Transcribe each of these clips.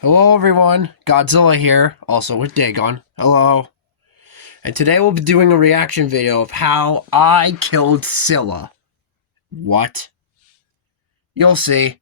Hello everyone, Godzilla here, also with Dagon. Hello. And today we'll be doing a reaction video of how I killed Scylla. What? You'll see.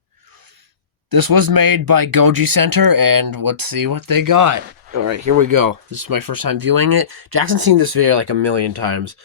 This was made by Goji Center, and let's see what they got. Alright, here we go. This is my first time viewing it. Jackson's seen this video like a million times,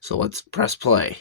so let's press play.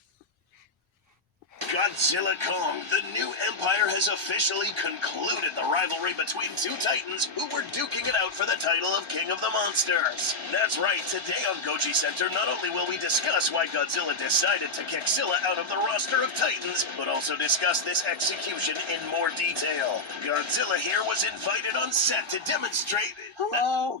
Godzilla Kong, the new empire has officially concluded the rivalry between two titans who were duking it out for the title of King of the Monsters. That's right, today on Goji Center, not only will we discuss why Godzilla decided to kick Scylla out of the roster of titans, but also discuss this execution in more detail. Godzilla here was invited on set to demonstrate... Hello?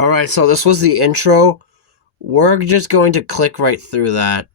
Alright, so this was the intro. We're just going to click right through that.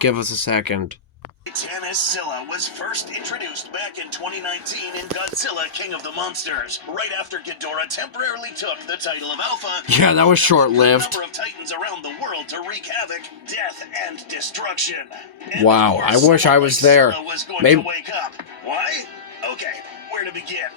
Give us a second. Titanus Scylla was first introduced back in 2019 in Godzilla King of the Monsters, right after Ghidorah temporarily took the title of Alpha. Yeah, that was short-lived. Number of titans around the world to wreak havoc, death, and destruction. And wow, of course, I wish I was there. Scylla was going Maybe. to wake up. Why? Okay, where to begin?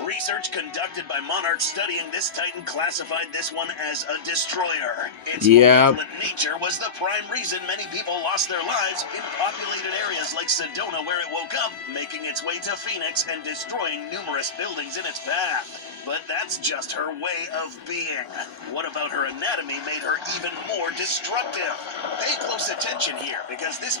Research conducted by Monarch studying this titan classified this one as a destroyer. Its malevolent nature was the prime reason many people lost their lives in populated areas like Sedona, where it woke up, making its way to Phoenix and destroying numerous buildings in its path. But that's just her way of being. What about her anatomy made her even more destructive? Pay close attention here, because this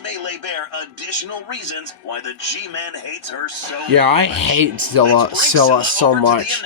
may lay bare additional reasons why the G-Man hates her so much. Yeah, I hate Scylla so much.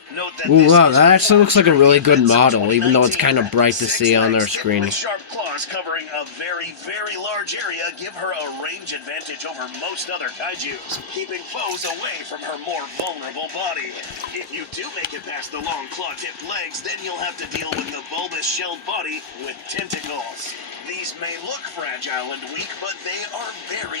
Ooh, wow, that actually looks like a really good model, even though it's kind of bright to see on their screen. With sharp claws covering a very, very large area give her a range advantage over most other kaijus, keeping foes away from her more vulnerable body. If you do make it past the long claw-tipped legs, then you'll have to deal with the bulbous shelled body with tentacles. These may look fragile and weak, but they are very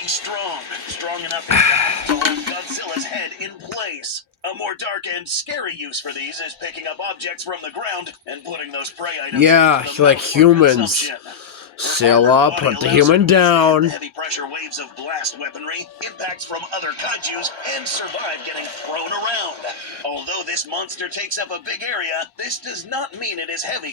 strong. Strong enough in fact to hold Godzilla's head in place. A more dark and scary use for these is picking up objects from the ground and putting those prey items into the like mouth for humans. consumption. Scylla, put the human down. The heavy pressure waves of blast weaponry, impacts from other kaijus, and survive getting thrown around. Although this monster takes up a big area, this does not mean it is heavy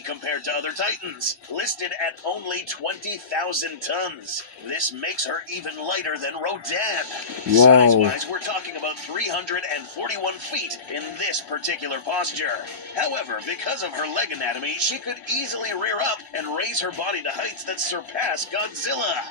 compared to other titans, listed at only 20,000 tons. This makes her even lighter than Rodan. Size-wise, we're talking about 341 feet in this particular posture. However, because of her leg anatomy, she could easily rear up and raise her body to heights that surpass Godzilla.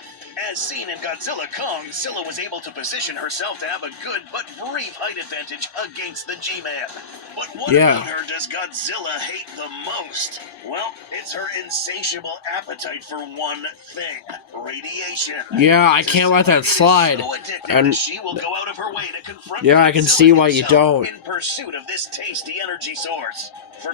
As seen in Godzilla Kong, Scylla was able to position herself to have a good but brief height advantage against the G-Man. But what about her does Godzilla hate the most? Well, it's her insatiable appetite for one thing: radiation. Yeah, I can't let that slide. And she will go out of her way to confront yeah, I can see why you don't. In pursuit of this tasty energy source. For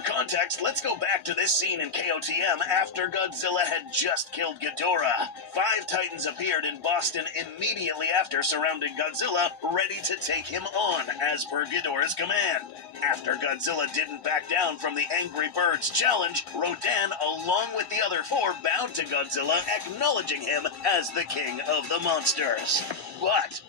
context, let's go back to this scene in KOTM after Godzilla had just killed Ghidorah. 5 titans appeared in Boston immediately after, surrounding Godzilla, ready to take him on, as per Ghidorah's command. After Godzilla didn't back down from the Angry Birds challenge, Rodan, along with the other 4, bowed to Godzilla, acknowledging him as the king of the monsters. But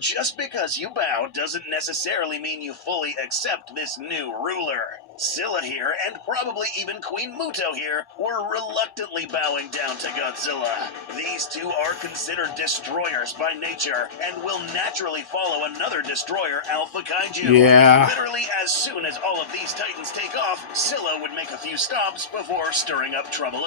just because you bow doesn't necessarily mean you fully accept this new ruler. Scylla here, and probably even Queen Muto here, were reluctantly bowing down to Godzilla. These two are considered destroyers by nature, and will naturally follow another destroyer, Alpha Kaiju. Yeah. Literally, as soon as all of these titans take off, Scylla would make a few stops before stirring up trouble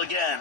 again.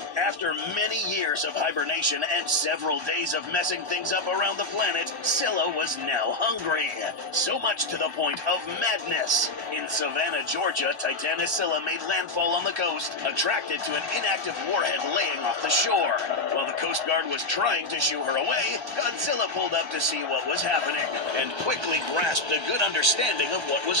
After many years of hibernation and several days of messing things up around the planet, Scylla was now hungry. So much to the point of madness. In Savannah, Georgia, Titanus Scylla made landfall on the coast, attracted to an inactive warhead laying off the shore. While the Coast Guard was trying to shoo her away, Godzilla pulled up to see what was happening, and quickly grasped a good understanding of what was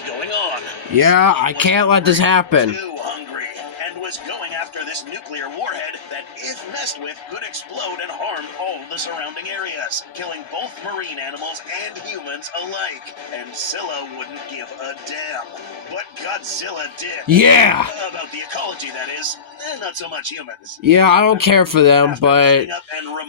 going on. Yeah, I can't let this happen. Too hungry, and was going after this nuclear warhead that, if messed with, could explode and harm all the surrounding areas, killing both marine animals and humans alike. And Scylla wouldn't give a damn. But Godzilla did. Yeah! About the ecology, that is. Not so much humans. Yeah, I don't care for them, but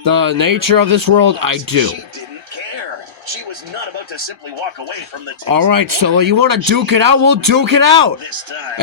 the nature of this world, I do. She didn't care. She was not about to simply walk away from the taste. Alright, Scylla, you wanna duke it out? We'll duke it out! This time.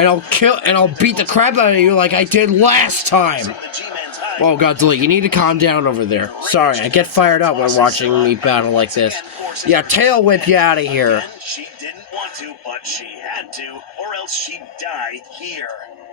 And I'll beat the crap out of you like I did last time! The G-Man's hide. Whoa, Godzilla, you need to calm down over there. Sorry, I get fired up when watching me battle like this. Yeah, tail whip you out of here. Again, she didn't want to, but she had to, or else she'd die here.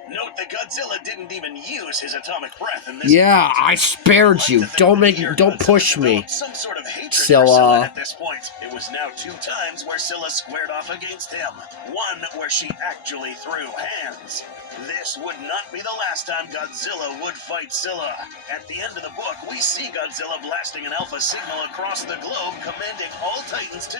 Note that Godzilla didn't even use his atomic breath in this. Yeah, I spared you. Don't push me. Some sort of hatred for Scylla. Scylla at this point. It was now 2 times where Scylla squared off against him. One where she actually threw hands. This would not be the last time Godzilla would fight Scylla. At the end of the book, we see Godzilla blasting an alpha signal across the globe, commanding all Titans to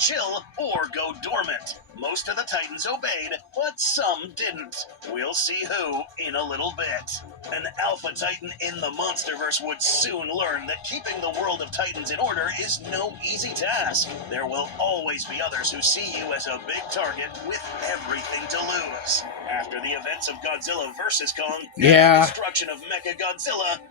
chill or go dormant. Most of the Titans obeyed, but some didn't. We'll see who in a little bit. An Alpha Titan in the Monsterverse would soon learn that keeping the world of Titans in order is no easy task. There will always be others who see you as a big target with everything to lose. After the events of Godzilla vs. Kong and the destruction of Mechagodzilla,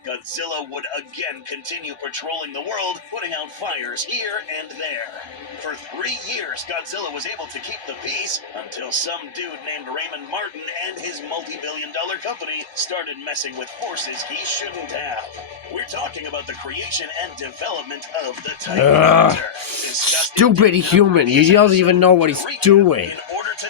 Godzilla would again continue patrolling the world, putting out fires here and there. For 3 years, Godzilla was able to keep the peace until some dude named Raymond Martin and his multi-billion-dollar company started messing with forces he shouldn't have. We're talking about the creation and development of the Titan Hunter. Stupid human. He doesn't even know what he's doing. In order to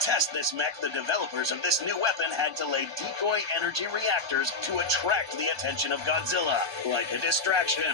test this mech, the developers of this new weapon had to lay decoy energy reactors to attract the attention of Godzilla, like a distraction.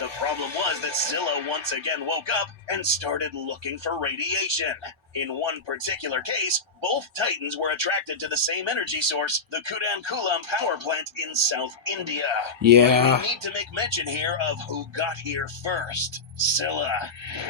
The problem was that Scylla once again woke up and started looking for radiation. In one particular case, both Titans were attracted to the same energy source, the Kudankulam power plant in South India. Yeah. But we need to make mention here of who got here first. Scylla.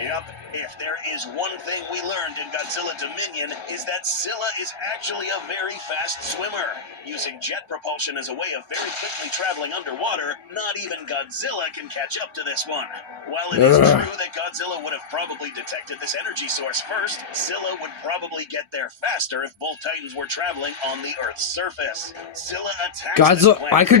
Yup, if there is one thing we learned in Godzilla Dominion is that Scylla is actually a very fast swimmer. Using jet propulsion as a way of very quickly traveling underwater, not even Godzilla can catch up to this one. While it is true that Godzilla would have probably detected this energy source first, Scylla would probably get there faster if both Titans were traveling on the Earth's surface. Scylla attacks Godzilla, I could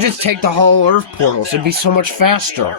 just take the whole Earth portals. It'd be so much faster.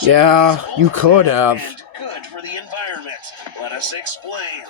Yeah, you could have. And good for the environment. Let us explain.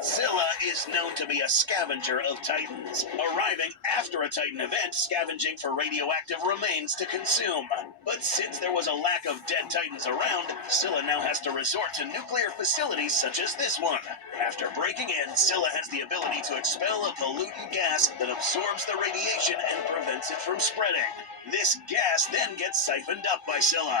Scylla is known to be a scavenger of Titans, arriving after a Titan event, scavenging for radioactive remains to consume. But since there was a lack of dead Titans around, Scylla now has to resort to nuclear facilities such as this one. After breaking in, Scylla has the ability to expel a pollutant gas that absorbs the radiation and prevents it from spreading. This gas then gets siphoned up by Scylla.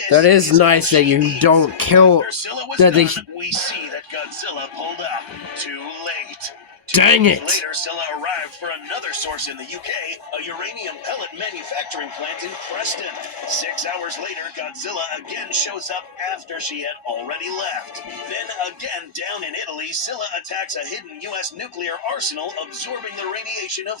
That is nice that you don't kill. After Scylla was That they. done, we see that Godzilla pulled up. Too late. Dang it! Later, Scylla arrived for another source in the UK, a uranium pellet manufacturing plant in Preston. 6 hours later, Godzilla again shows up after she had already left. Then again, down in Italy, Scylla attacks a hidden US nuclear arsenal, absorbing the radiation of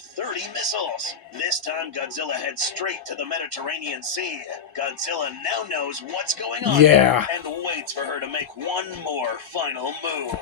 30 missiles. This time, Godzilla heads straight to the Mediterranean Sea. Godzilla now knows what's going on and waits for her to make one more final move.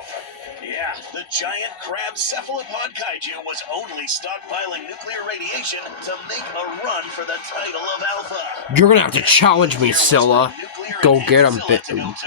Yeah, the giant crab cephalopod kaiju was only stockpiling nuclear radiation to make a run for the title of Alpha. You're gonna have to challenge me, Scylla. Go get him,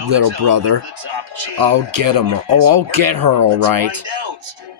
little brother. I'll get him. Oh, I'll get her, alright.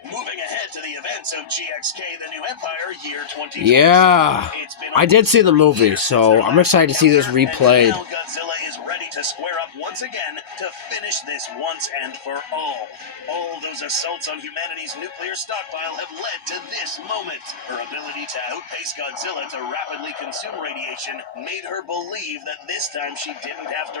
Moving ahead to the events of GXK The New Empire year 2020. Yeah, I did see the movie, so I'm excited to see this replayed. Now Godzilla is ready to square up once again to finish this once and for all. All those assaults on humanity's nuclear stockpile have led to this moment. Her ability to outpace Godzilla to rapidly consume radiation made her believe that this time she didn't have to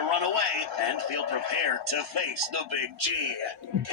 run away and feel prepared to face the Big G.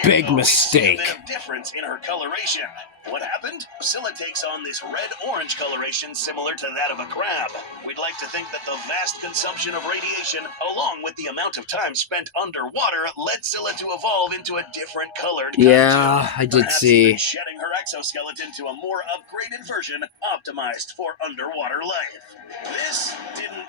Big mistake. A bit of difference in her coloration. What happened? Scylla takes on this red-orange coloration similar to that of a crab. We'd like to think that the vast consumption of radiation, along with the amount of time spent underwater, led Scylla to evolve into a different colored kaiju. Yeah, I did Perhaps see. even shedding her exoskeleton to a more upgraded version, optimized for underwater life. This didn't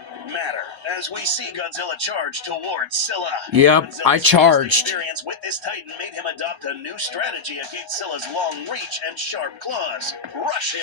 matter, as we see Godzilla charge towards Scylla. Yep, Godzilla's I charged. experience with this Titan made him adopt a new strategy against Scylla's long reach and sharp claws. Rushing.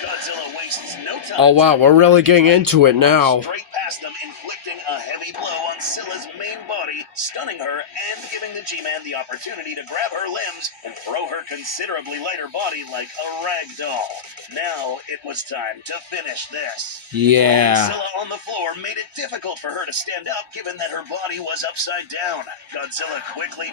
Godzilla wastes no time. Oh wow, we're really getting into it now. Straight past them, inflicting A heavy blow on Scylla's main body, stunning her and giving the G-Man the opportunity to grab her limbs and throw her considerably lighter body like a rag doll. Now it was time to finish this. Yeah. Scylla on the floor made it difficult for her to stand up given that her body was upside down. Godzilla quickly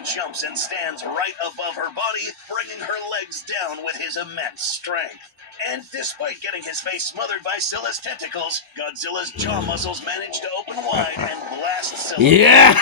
jumps and stands right above her body, bringing her legs down with his immense strength. And despite getting his face smothered by Scylla's tentacles, Godzilla's jaw muscles managed to open wide and blast Scylla. Yeah!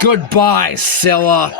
Goodbye, Scylla.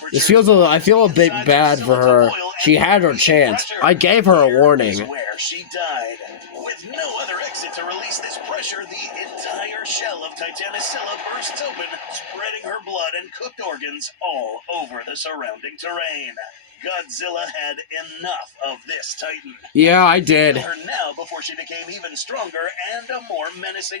This feels I feel a bit bad for her. She had her chance. I gave her a warning. Where she died. With no other exit to release this pressure, the entire shell of Titanicilla bursts open, spreading her blood and cooked organs all over the surrounding terrain. Godzilla had enough of this Titan. Yeah, I did. Her now before she became even stronger and a more menacing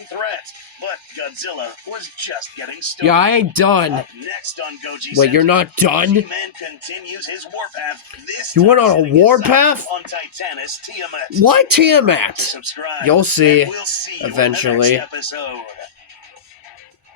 threat. But Godzilla was just getting started. Yeah, I ain't done. Up next on Goji Wait, you're not done? G-Man continues his warpath. This You went on a time setting his warpath? sights on Titanus Tiamat. What Tiamat? Subscribe. You'll see. And we'll see you Eventually. in the next episode.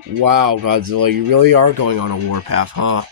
Wow, Godzilla, you really are going on a warpath, huh?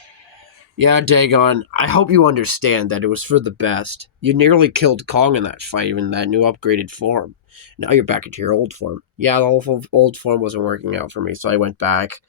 Yeah, Dagon, I hope you understand that it was for the best. You nearly killed Kong in that fight in that new upgraded form. Now you're back into your old form. Yeah, the old form wasn't working out for me, so I went back,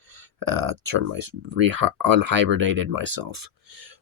unhibernated myself.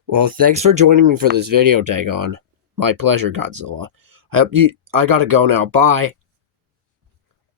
Well, thanks for joining me for this video, Dagon. My pleasure, Godzilla. I gotta go now. Bye.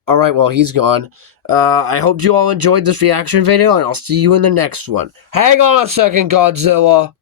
Alright, well, he's gone. I hope you all enjoyed this reaction video, and I'll see you in the next one. Hang on a second, Godzilla!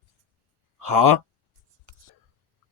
Huh?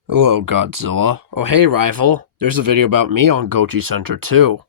Hello, Godzilla. Oh, hey, Rival. There's a video about me on Goji Center, too.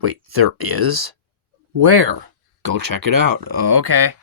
Wait, there is? Where? Go check it out. Oh, okay.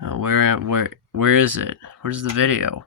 Where is it? Where's the video?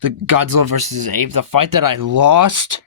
The Godzilla vs. Ape, the fight that I lost?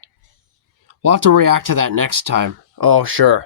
We'll have to react to that next time. Oh, sure.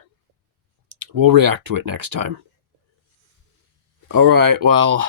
We'll react to it next time. Alright, well,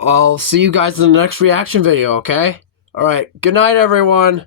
I'll see you guys in the next reaction video, okay? Alright, good night, everyone.